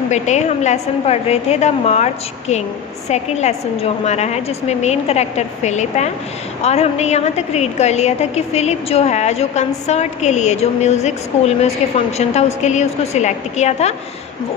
बेटे हम लेसन पढ़ रहे थे the March king, second lesson जो हमारा है, जिसमें मेन करेक्टर फ़िलिप है। और हमने यहाँ तक रीड कर लिया था कि फ़िलिप जो है, जो कंसर्ट के लिए, जो म्यूज़िक स्कूल में उसके फंक्शन था उसके लिए उसको सिलेक्ट किया था,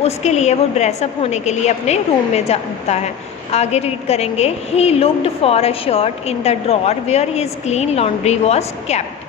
उसके लिए वो ड्रेसअप होने के लिए अपने रूम में जाता है। आगे रीड करेंगे। He looked for a shirt in the drawer where his clean laundry was kept.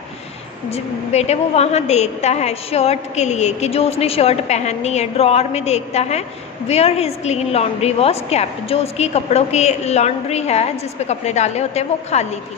बेटे वो वहाँ देखता है शर्ट के लिए कि जो उसने शर्ट पहननी है, ड्रॉर में देखता है where his clean laundry was kept, जो उसकी कपड़ों की लॉन्ड्री है जिस पे कपड़े डाले होते हैं वो खाली थी।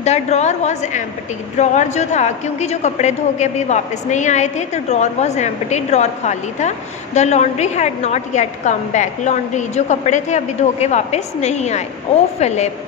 The drawer was empty, drawer जो था, क्योंकि जो कपड़े धो के अभी वापस नहीं आए थे तो ड्रॉर वॉज एम्प्टी, ड्रॉर खाली था। The laundry had not yet come back, laundry जो कपड़े थे अभी धो के वापस नहीं आए। Oh Philip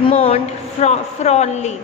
moaned forlornly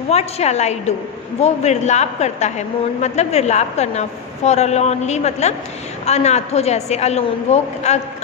what shall I do, वो विरलाप करता है। मोन्ड मतलब विरलाप करना, फॉरलॉनली मतलब अनाथों जैसे, अलोन, वो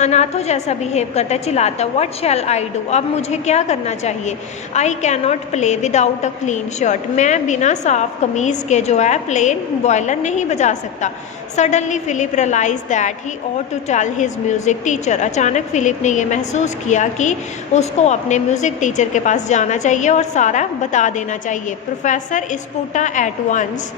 अनाथों जैसा बिहेव करता है, चिल्लाता है। व्हाट शैल आई डू, अब मुझे क्या करना चाहिए। I can not play without a clean shirt, मैं बिना साफ कमीज़ के जो है प्लेन बॉयलर नहीं बजा सकता। Suddenly Philip realise that he ought to tell his music teacher, अचानक फिलिप ने ये महसूस किया कि उसको अपने म्यूज़िक टीचर के पास जाना चाहिए और सारा बता देना चाहिए। Professor Sputa at once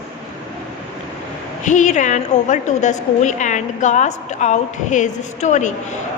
He ran over to the school and gasped out his story.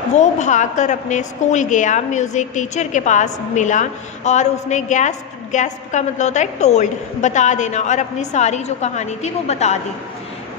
वो भागकर अपने स्कूल गया, म्यूज़िक टीचर के पास मिला और उसने गैस्प का मतलब होता है टोल्ड, बता देना, और अपनी सारी जो कहानी थी वो बता दी।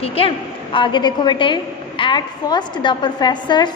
ठीक है, आगे देखो बेटे। At first the professor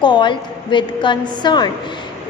called with concern,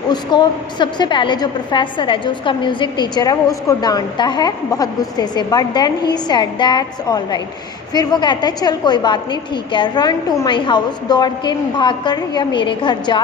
उसको सबसे पहले जो प्रोफेसर है, जो उसका म्यूज़िक टीचर है, वो उसको डांटता है बहुत गुस्से से। But then he said that's all right, फिर वो कहता है चल कोई बात नहीं, ठीक है। रन टू माई हाउस, दौड़ के भाग कर या मेरे घर जा।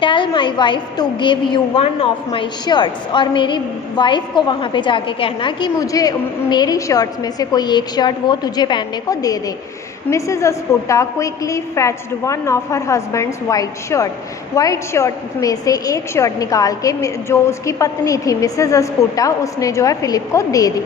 Tell my wife to give you one of my shirts, और मेरी वाइफ को वहाँ पे जाके कहना कि मुझे मेरी शर्ट्स में से कोई एक शर्ट वो तुझे पहनने को दे दे। Mrs Asputa quickly fetched one of her husband's white shirt, white shirt में से एक शर्ट निकाल के जो उसकी पत्नी थी मिसेज अस्पुटा, उसने जो है फिलिप को दे दी।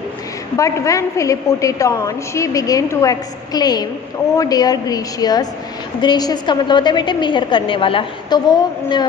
But when Philip put it on she began to exclaim oh dear gracious, gracious का मतलब होता है बेटे मेहर करने वाला। तो वो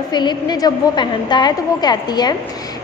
फिलिप ने जब वो पहनता है तो वो कहती है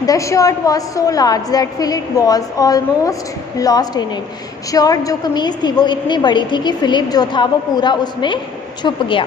the shirt was so large that Philip was almost lost in it, shirt जो कमीज़ थी वो इतनी बड़ी थी कि फिलिप जो था वो पूरा उसमें छुप गया।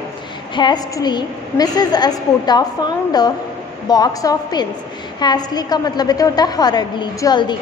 Hastily Mrs Asputa found a box of pins, hastily का मतलब होता है हरडली, जल्दी,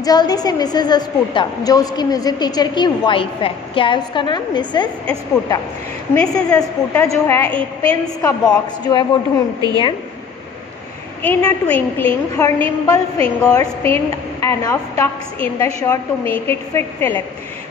जल्दी से मिसेज अस्पुटा जो उसकी म्यूज़िक टीचर की वाइफ है, क्या है उसका नाम, मिसेज अस्पुटा। मिसेज अस्पुटा जो है एक पेन्स का बॉक्स जो है वो ढूंढती है। In a twinkling her nimble fingers pinned enough tucks in the shirt to make it fit Philip,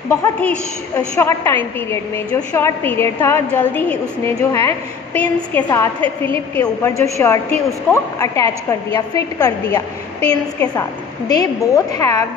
बहुत ही शॉर्ट टाइम पीरियड में, जो शॉर्ट पीरियड था, जल्दी ही उसने जो है पिन्स के साथ फिलिप के ऊपर जो शर्ट थी उसको अटैच कर दिया, फिट कर दिया पिन्स के साथ। They both have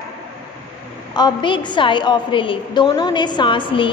a big sigh of relief, दोनों ने सांस ली।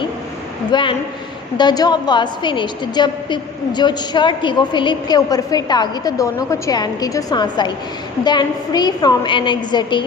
When the job was finished, जब जो शर्ट थी वो फिलिप के ऊपर फिट आ गई तो दोनों को चैन की जो सांस आई। Then free from anxiety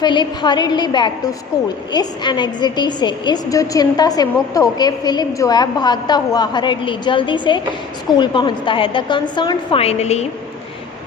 Philip hurriedly back to school, इस एनेक्सिटी से, इस जो चिंता से मुक्त होके फिलिप जो है भागता हुआ हरिडली जल्दी से स्कूल पहुंचता है। The concert finally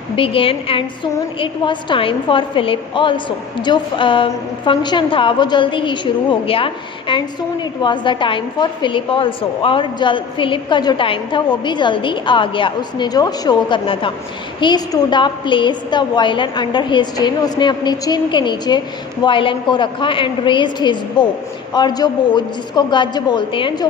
began and soon it was time for Philip also, जो फंक्शन था वो जल्दी ही शुरू हो गया। And soon it was the time for Philip also, और फिलिप का जो टाइम था वो भी जल्दी आ गया, उसने जो शो करना था। He stood up place the violin under his chin, उसने अपनी चिन के नीचे वायलिन को रखा। एंड रेज्ड हिज बो, और जो बो जिसको गज बोलते हैं, जो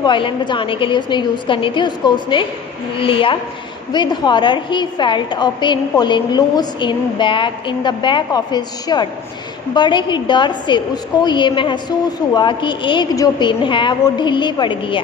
वायलिन बजाने के लिए उसने यूज़ करनी थी, उसको उसने लिया। With horror he felt a pin pulling loose in the back of his shirt. बड़े ही डर से उसको ये महसूस हुआ कि एक जो पिन है वो ढीली पड़ गई है,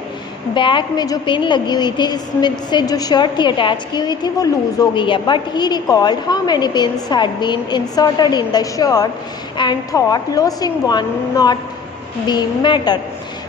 बैक में जो पिन लगी हुई थी इसमें से जो शर्ट थी अटैच की हुई थी वो लूज़ हो गई है। But he recalled how many pins had been inserted in the shirt and thought losing one not be matter,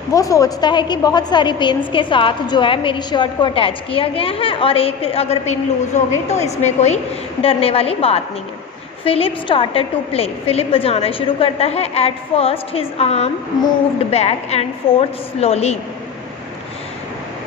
वो सोचता है कि बहुत सारी पिन्स के साथ जो है मेरी शर्ट को अटैच किया गया है और एक अगर पिन लूज़ हो गई तो इसमें कोई डरने वाली बात नहीं है। Philip started to play, Philip बजाना शुरू करता है। At first his arm moved back and forth slowly,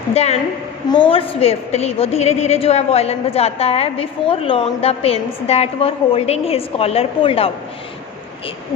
then more swiftly, वो धीरे धीरे जो है वॉयलिन बजाता है। Before long the pins that were holding his collar pulled out,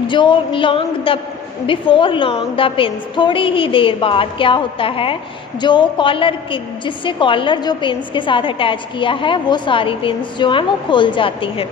जो long the before long the pins, थोड़ी ही देर बाद क्या होता है, जो कॉलर के जिससे कॉलर जो पिन्स के साथ अटैच किया है वो सारी पिन्स जो हैं वो खोल जाती हैं।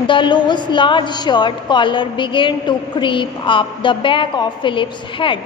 The loose large shirt collar began to creep up the back of Philip's head,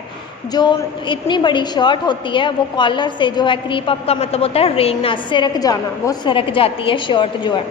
जो इतनी बड़ी शर्ट होती है वो कॉलर से जो है, क्रीप अप का मतलब होता है रेंगना, सिरक जाना, वो सिरक जाती है शर्ट जो है।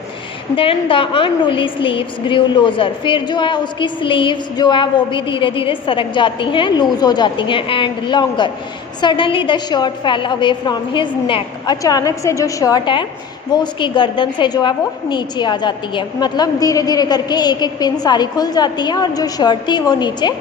Then the unruly sleeves grew looser, फिर जो है उसकी स्लीव्स जो है वो भी धीरे धीरे सरक जाती हैं, लूज हो जाती हैं। And longer suddenly the shirt fail away from his neck, अचानक से जो शर्ट है वो उसकी गर्दन से जो है वो नीचे आ जाती है, मतलब धीरे धीरे करके एक एक पिन सारी खुल जाती है और जो शर्ट थी वो नीचे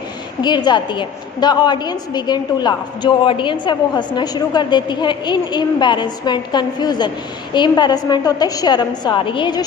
गिर जाती है। The audience began to laugh, जो ऑडियंस है वो हंसना शुरू कर देती है। इन एम्बेरसमेंट कन्फ्यूज़न, एम्बेरसमेंट होता है शर्मसार, ये जो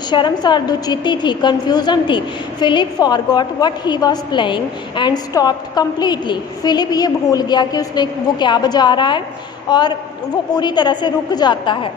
शर्मसार दुचिती थी, कन्फ्यूज़न थी। Philip forgot what he was playing and stopped completely, Philip ये भूल गया कि उसने वो क्या बजा रहा है और वो पूरी तरह से रुक जाता है।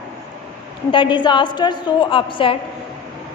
The disaster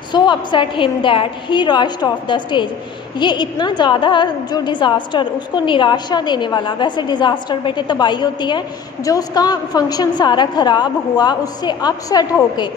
so upset him that he rushed of the stage, ये इतना ज़्यादा जो डिज़ास्टर, उसको निराशा देने वाला, वैसे डिज़ास्टर बेटे तबाही होती है, जो उसका फंक्शन सारा ख़राब हुआ उससे अपसेट होके,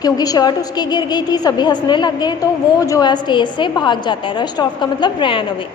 क्योंकि शर्ट उसकी गिर गई थी, सभी हंसने लग गए, तो वो जो है स्टेज से भाग जाता है। रश्ड ऑफ का मतलब ran away.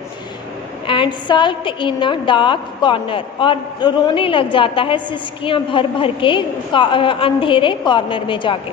And Salt in a dark corner, और रोने लग जाता है सिसकियाँ भर भर के अंधेरे कॉर्नर में जाके।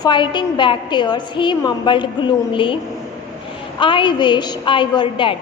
Fighting back tears he mumbled gloomily I wish I were dead,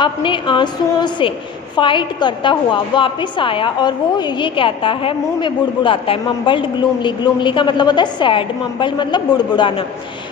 अपने आंसुओं से फाइट करता हुआ वापस आया और वो ये कहता है, मुंह में बुड़बुड़ाता है। मम्बल्ड ग्लूमली, ग्लूमली का मतलब होता है सैड, मम्बल्ड मतलब बुड़बुड़ाना।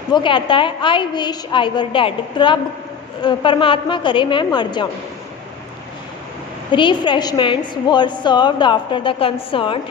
वो कहता है आई विश आई वर डेड, रब परमात्मा करे मैं मर जाऊँ। Refreshments were served after the concert,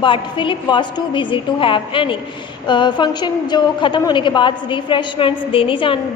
but Philip was too busy to have any. Function जो ख़त्म होने के बाद रिफ़्रेशमेंट्स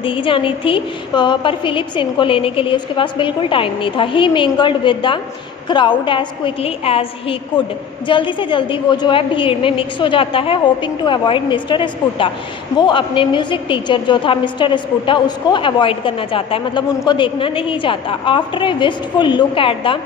दी जानी थी, पर फिलिप्स इनको लेने के लिए उसके पास बिल्कुल टाइम नहीं था। He mingled with the crowd as quickly as he could, जल्दी से जल्दी वो जो है भीड़ में मिक्स हो जाता है। होपिंग टू अवॉइड मिस्टर स्पूटा, वो अपने म्यूज़िक टीचर जो था मिस्टर स्पूटा उसको अवॉइड करना चाहता है, मतलब उनको देखना नहीं चाहता। After a wistful look at the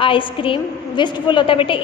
ice cream, wistful होता है बेटे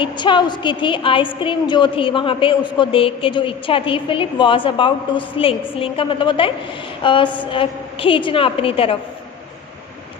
इच्छा उसकी थी, आइसक्रीम जो थी वहाँ पे उसको देख के जो इच्छा थी। Philip was about to sling का मतलब होता है खींचना अपनी तरफ।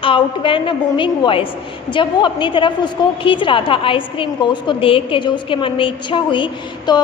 Out when a booming voice, जब वो अपनी तरफ उसको खींच रहा था आइसक्रीम को, उसको देख के जो उसके मन में इच्छा हुई, तो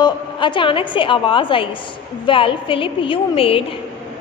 अचानक से आवाज़ आई, well Philip you made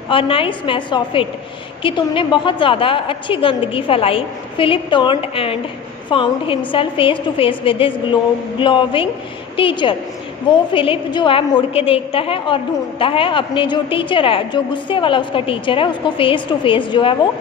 a nice mess of it, कि तुमने बहुत ज़्यादा अच्छी गंदगी फैलाई। Philip turned and found himself face to face with his glowing teacher, वो फिलिप जो है मुड़ के देखता है और ढूंढता है अपने जो टीचर है, जो गुस्से वाला उसका टीचर है, उसको फेस टू फेस जो है वो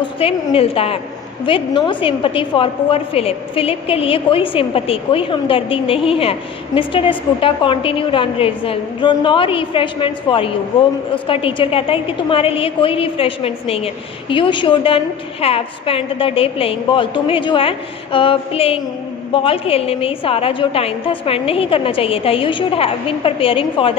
उससे मिलता है। With no sympathy for poor Philip के लिए कोई सिंपैथी, कोई हमदर्दी नहीं है। Mister Sputa continued unrelenting no refreshments for you, वो उसका टीचर कहता है कि तुम्हारे लिए कोई रिफ्रेशमेंट्स नहीं है। You shouldn't have spend the day playing ball, तुम्हें जो है प्लेइंग बॉल खेलने में ही सारा जो टाइम था स्पेंड नहीं करना चाहिए था। You should have been preparing for the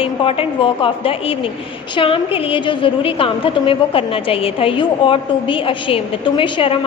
important work of the evening, शाम के लिए जो ज़रूरी काम था तुम्हें वो करना चाहिए था। You ought to be ashamed, तुम्हें शर्म